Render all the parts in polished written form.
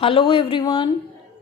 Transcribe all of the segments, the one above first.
Hello everyone.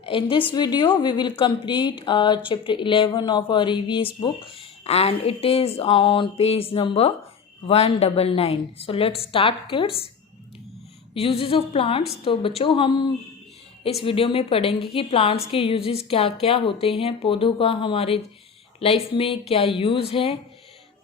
In this video we will complete chapter 11 of our EVS book and it is on page number 199. So let's start kids. Uses of plants. तो बच्चों हम इस video में पढ़ेंगे कि plants के uses क्या क्या होते हैं, पौधों का हमारे लाइफ में क्या यूज़ है।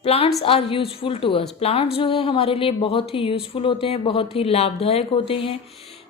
Plants are useful to us. Plants जो है हमारे लिए बहुत ही यूज़फुल होते हैं, बहुत ही लाभदायक होते हैं।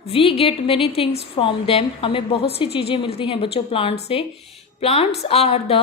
We get many things from them. हमें बहुत सी चीज़ें मिलती हैं बच्चों प्लांट से। Plants are the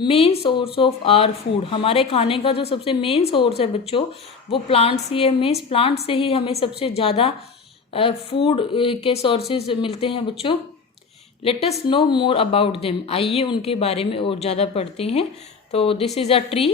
main source of our food. हमारे खाने का जो सबसे मेन सोर्स है बच्चों वो प्लांट्स ही है। मीन्स प्लांट से ही हमें सबसे ज़्यादा फूड के सोर्सेज मिलते हैं बच्चों। Let us know more about them. आइए उनके बारे में और ज़्यादा पढ़ते हैं। तो दिस इज़ अ ट्री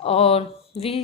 और we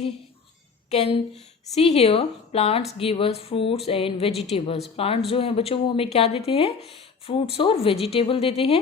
can see here plants give us fruits and vegetables. Plants जो हैं बच्चों वो हमें क्या देते हैं? फ्रूट्स और वेजिटेबल देते हैं।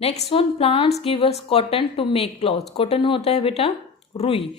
Next one, plants give us cotton to make cloth. Cotton होता है बेटा रुई।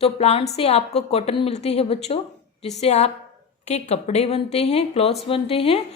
तो प्लांट से आपको कॉटन मिलती है बच्चों, जिससे आपके कपड़े बनते हैं, क्लॉथ्स बनते हैं।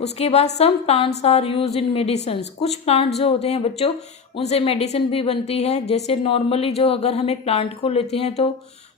उसके बाद some plants are use in medicine. कुछ प्लांट जो होते हैं बच्चों उनसे मेडिसिन भी बनती है। जैसे नॉर्मली जो अगर हम एक प्लांट को लेते हैं तो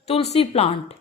तुलसी प्लांट,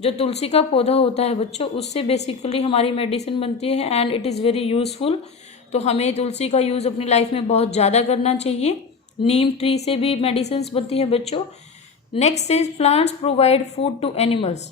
जो तुलसी का पौधा होता है बच्चों उससे बेसिकली हमारी मेडिसिन बनती है and it is very useful. तो हमें तुलसी का यूज़ अपनी लाइफ में बहुत ज़्यादा करना चाहिए। नीम ट्री से भी मेडिसिन बनती है बच्चों। Next is plants provide food to animals.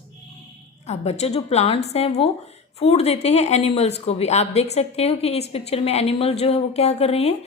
अब बच्चों जो प्लांट्स हैं वो फूड देते हैं एनिमल्स को भी। आप देख सकते हो कि इस पिक्चर में एनिमल जो है वो क्या कर रहे हैं?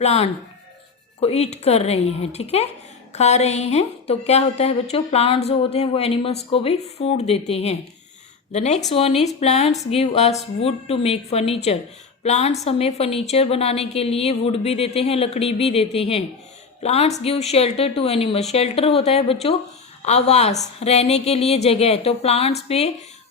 प्लांट को ईट कर रहे हैं, ठीक है, खा रहे हैं। तो क्या होता है बच्चों, प्लांट्स जो होते हैं वो एनिमल्स को भी फूड देते हैं। The next one is plants give us wood to make furniture. Plants हमें फर्नीचर बनाने के लिए वुड भी देते हैं, लकड़ी भी देते हैं। Plants give shelter to animals. Shelter होता है बच्चों आवास, रहने के लिए जगह। तो प्लांट्स पे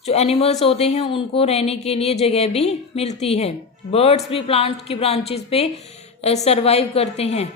जो एनिमल्स होते हैं उनको रहने के लिए जगह भी मिलती है। बर्ड्स भी प्लांट की ब्रांचेस पे सर्वाइव करते हैं।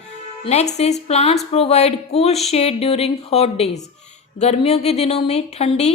Next is plants provide cool shade during hot days. गर्मियों के दिनों में ठंडी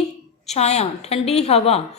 छाया, ठंडी हवा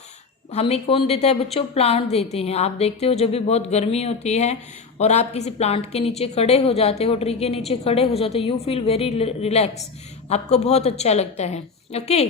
हमें कौन देता है बच्चों? प्लांट देते हैं। आप देखते हो जब भी बहुत गर्मी होती है और आप किसी प्लांट के नीचे खड़े हो जाते हो, ट्री के नीचे खड़े हो जाते हो, यू फील वेरी रिलैक्स, आपको बहुत अच्छा लगता है। Okay,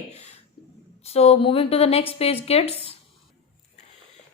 so moving to the next page kids.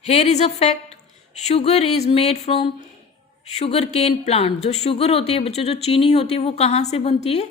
Here is a fact, sugar is made from sugar cane plant. जो शुगर होती है बच्चों, जो चीनी होती है वो कहाँ से बनती है?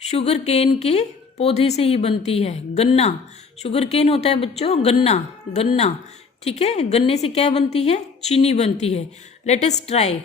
शुगर केन के पौधे से ही बनती है। गन्ना, शुगर केन होता है बच्चों गन्ना, गन्ना, ठीक है। गन्ने से क्या बनती है? चीनी बनती है। Let us try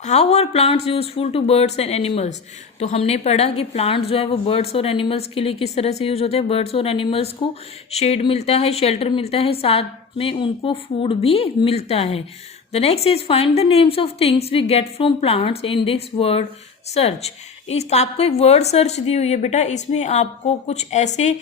how are plants useful to birds and animals. तो हमने पढ़ा कि प्लांट्स जो है वो बर्ड्स और एनिमल्स के लिए किस तरह से यूज होते हैं। बर्ड्स और एनिमल्स को शेड मिलता है, शेल्टर मिलता है, साथ में उनको फूड भी मिलता है। The next is find the names of things we get from plants in this word search. इस आपको एक वर्ड सर्च दी हुई है बेटा, इसमें आपको कुछ ऐसे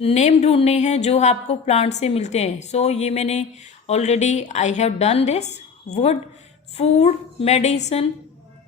नेम ढूंढने हैं जो आपको प्लांट से मिलते हैं। सो ये मैंने already I have done this. Would, food, medicine,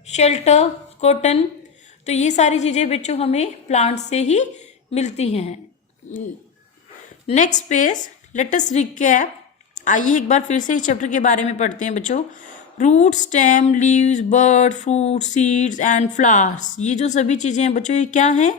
shelter, cotton. तो ये सारी चीज़ें बच्चों हमें प्लांट से ही मिलती हैं। Next page, let us recap. आइए एक बार फिर से इस चैप्टर के बारे में पढ़ते हैं बच्चों। Root, stem, leaves, bird, fruit, seeds and flowers. ये जो सभी चीज़ें हैं बच्चों ये क्या हैं?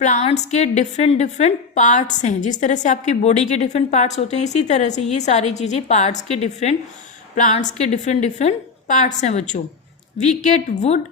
प्लांट्स के डिफरेंट डिफरेंट पार्ट्स हैं। जिस तरह से आपकी बॉडी के डिफरेंट पार्ट्स होते हैं इसी तरह से ये सारी चीज़ें पार्ट्स के डिफरेंट, प्लांट्स के डिफरेंट डिफरेंट पार्ट्स हैं बच्चों। वी गेट वुड,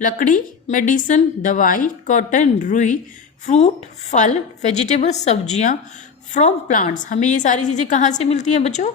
लकड़ी, मेडिसिन, दवाई, कॉटन, रुई, फ्रूट, फल, वेजिटेबल, सब्जियां फ्रॉम प्लांट्स। हमें ये सारी चीज़ें कहाँ से मिलती हैं बच्चों?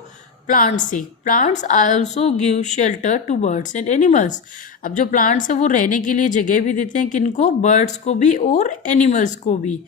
प्लांट्स से। Plants also give shelter to birds and animals. अब जो प्लांट्स है वो रहने के लिए जगह भी देते हैं, किनको? बर्ड्स को भी और एनिमल्स को भी।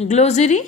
Glossary,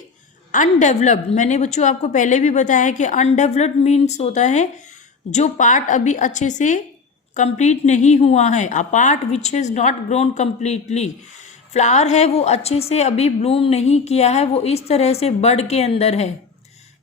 undeveloped. मैंने बच्चों आपको पहले भी बताया कि अनडेवलप्ड मीन्स होता है जो पार्ट अभी अच्छे से कंप्लीट नहीं हुआ है। A part which has not grown completely. Flower है वो अच्छे से अभी ब्लूम नहीं किया है, वो इस तरह से बड के अंदर है,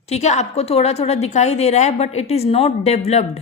ठीक है। आपको थोड़ा थोड़ा दिखाई दे रहा है but it is not developed.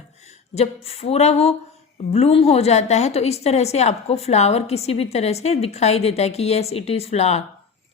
जब पूरा वो ब्लूम हो जाता है तो इस तरह से आपको फ्लावर किसी भी तरह से दिखाई देता है कि यस इट इज़ फ्लावर,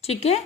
ठीक है।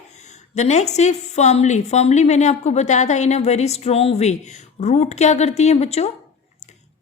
The next is firmly. Firmly मैंने आपको बताया था in a very strong way. Root क्या करती है बच्चों?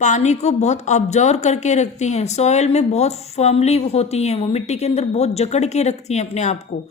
पानी को बहुत ऑब्जर्व करके रखती हैं, सॉइल में बहुत फर्मली होती हैं, वो मिट्टी के अंदर बहुत जकड़ के रखती हैं अपने आप को।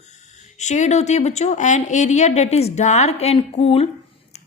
शेड होती है बच्चों, an area that is dark and cool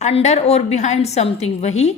under or behind something, वही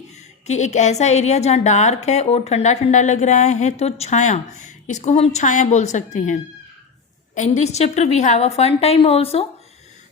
कि एक ऐसा एरिया जहाँ डार्क है और ठंडा ठंडा लग रहा है तो छाया, इसको हम छाया बोल सकते हैं। In this chapter we have a fun time also,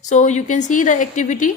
so you can see the activity.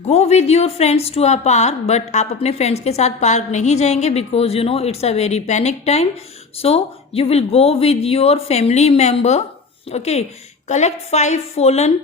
Go with your friends to a park, but आप अपने फ्रेंड्स के साथ पार्क नहीं जाएंगे because you know it's a very panic time, so you will go with your family member. Okay, collect 5 fallen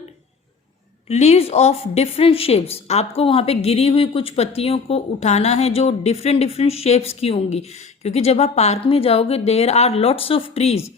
leaves of different shapes, आपको वहाँ पे गिरी हुई कुछ पत्तियों को उठाना है जो डिफरेंट डिफरेंट शेप्स की होंगी, क्योंकि जब आप पार्क में जाओगे there are lots of trees,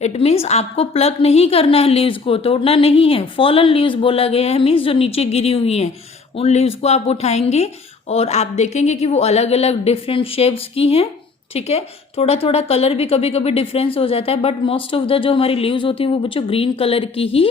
it means आपको प्लक नहीं करना है, लीव्स को तोड़ना नहीं है। फॉलन लीव्स बोला गया है मीन्स जो नीचे गिरी हुई हैं, उन लीव्स को आप उठाएंगे और आप देखेंगे कि वो अलग अलग डिफरेंट शेप्स की हैं। ठीक है, थोड़ा थोड़ा कलर भी कभी कभी डिफरेंस हो जाता है, बट मोस्ट ऑफ द जो हमारी लीव्स होती हैं वो बच्चों ग्रीन कलर की ही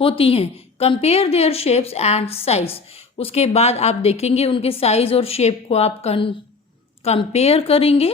होती हैं। Compare there shapes and size, उसके बाद आप देखेंगे उनके साइज और शेप को आप कंपेयर करेंगे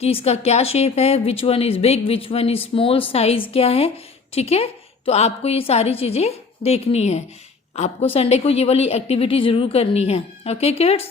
कि इसका क्या शेप है, which one is big which one is small, size क्या है। ठीक है, तो आपको ये सारी चीज़ें देखनी है, आपको संडे को ये वाली एक्टिविटी जरूर करनी है। Okay kids,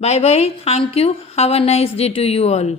bye bye, thank you, have a nice day to you all.